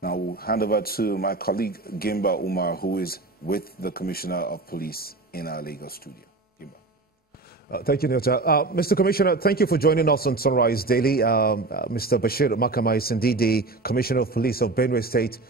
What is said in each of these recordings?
Now we'll hand over to my colleague Gimba Umar, who is with the Commissioner of Police in our Lagos studio. Gimba. Thank you, Nilta. Mr. Commissioner, thank you for joining us on Sunrise Daily. Mr. Bashir Makama is indeed the Commissioner of Police of Benue State.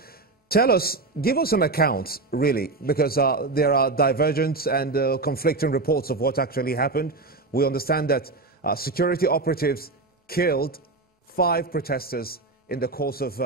Give us an account, really, because there are divergent and conflicting reports of what actually happened. We understand that security operatives killed 5 protesters in the course of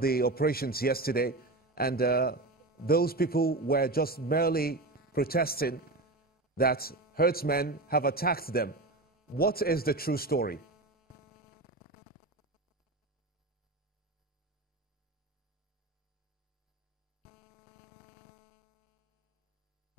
the operations yesterday, and those people were just merely protesting that herdsmen have attacked them. What is the true story?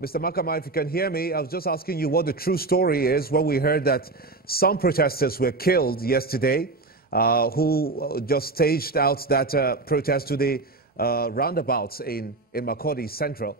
Mr. Makama, if you can hear me, I was just asking you what the true story is when we heard that some protesters were killed yesterday who just staged out that protest to the roundabouts in Makurdi Central.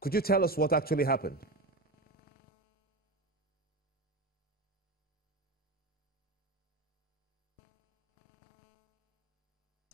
Could you tell us what actually happened?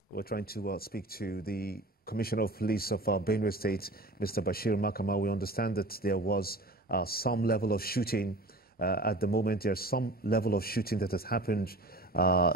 We're trying to speak to the Commissioner of Police of Benue State, Mr. Bashir Makama. We understand that there was some level of shooting at the moment. There's some level of shooting that has happened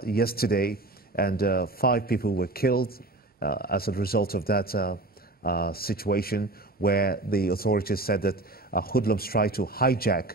yesterday, and 5 people were killed as a result of that situation, where the authorities said that hoodlums tried to hijack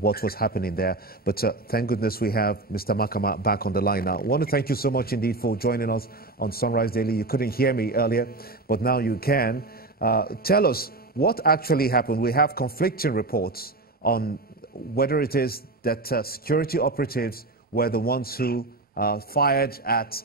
what was happening there. But thank goodness we have Mr. Makama back on the line now. I want to thank you so much indeed for joining us on Sunrise Daily. You couldn't hear me earlier, but now you can. Tell us what actually happened. We have conflicting reports on whether it is that security operatives were the ones who fired at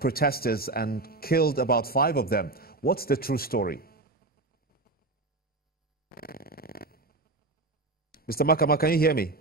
protesters and killed about 5 of them. What's the true story? Mr. Makama, can you hear me?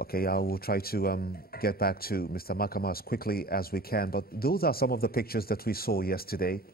Okay, I will try to get back to Mr. Makama as quickly as we can. But those are some of the pictures that we saw yesterday.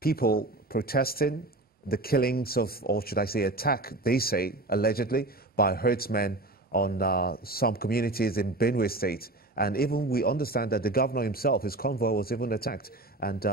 People protesting the killings of, or should I say attack, they say, allegedly, by herdsmen on some communities in Benue State. And even we understand that the governor himself, his convoy was even attacked and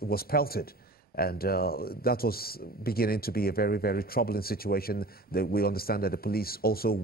was pelted. And that was beginning to be a very, very troubling situation that we understand that the police also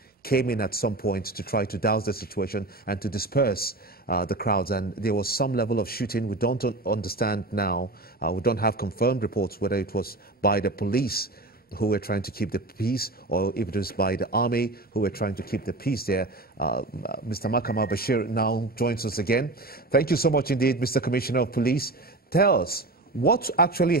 came in at some point to try to douse the situation and to disperse the crowds. And there was some level of shooting. We don't understand now. We don't have confirmed reports whether it was by the police who were trying to keep the peace, or if it was by the army who were trying to keep the peace there. Mr. Makama Bashir now joins us again. Thank you so much indeed, Mr. Commissioner of Police. Tell us, what actually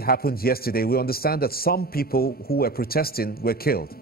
happened yesterday? We understand that some people who were protesting were killed.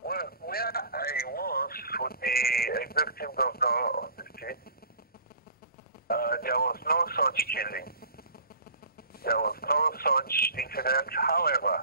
Well, where I was with the executive governor of the state, there was no such killing. There was no such incident. However,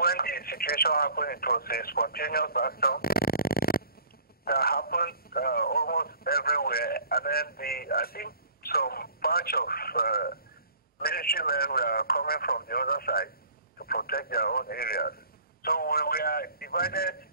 when the situation happened, it was a spontaneous action that happened almost everywhere. And then I think some batch of military men were coming from the other side to protect their own areas. So we are divided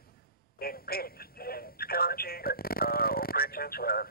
in bits. The security operations were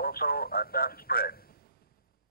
also at that spread.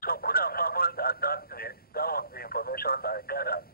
So could have happened at that place. That was the information I gathered.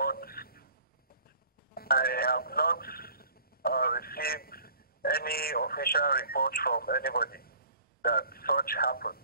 But I have not received any official report from anybody that such happened.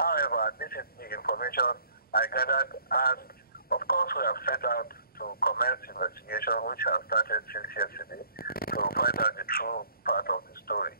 However, this is the information I gathered, and of course we have set out to commence investigation, which has started since yesterday, to find out the true part of the story.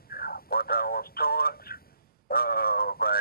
But I was told by,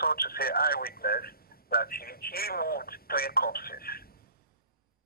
so to say, eyewitness that he moved 3 corpses.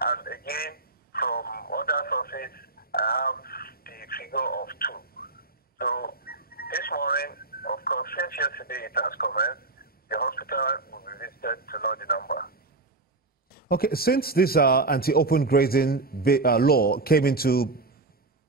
And again, from other sources, I have the figure of 2. So this morning, of course, since yesterday it has commenced, the hospital will be visited to know the number. Okay, since this anti-open grazing law came into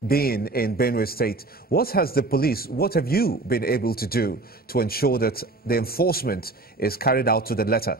being in Benue State, what have you been able to do to ensure that the enforcement is carried out to the letter?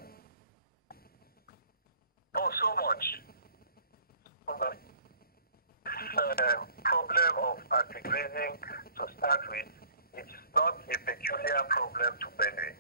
Oh, so much. problem of anti-grazing, to start with, it's not a peculiar problem to Benue.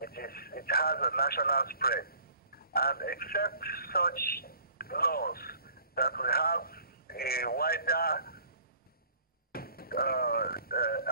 It has a national spread. And except such laws that we have a wider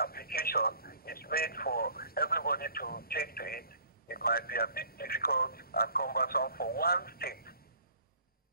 application is made for everybody to take to it, it might be a bit difficult and cumbersome for one state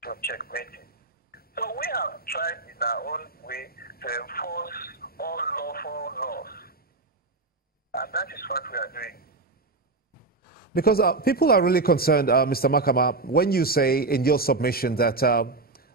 to checkmate it. So we have tried in our own way to enforce all lawful laws. And that is what we are doing. Because people are really concerned, Mr. Makama, when you say in your submission that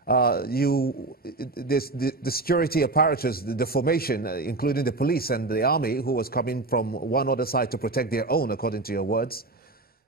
the security apparatus, the formation, including the police and the army, who was coming from one other side to protect their own, according to your words,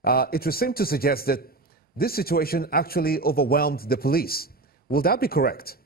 it would seem to suggest that this situation actually overwhelmed the police. Will that be correct?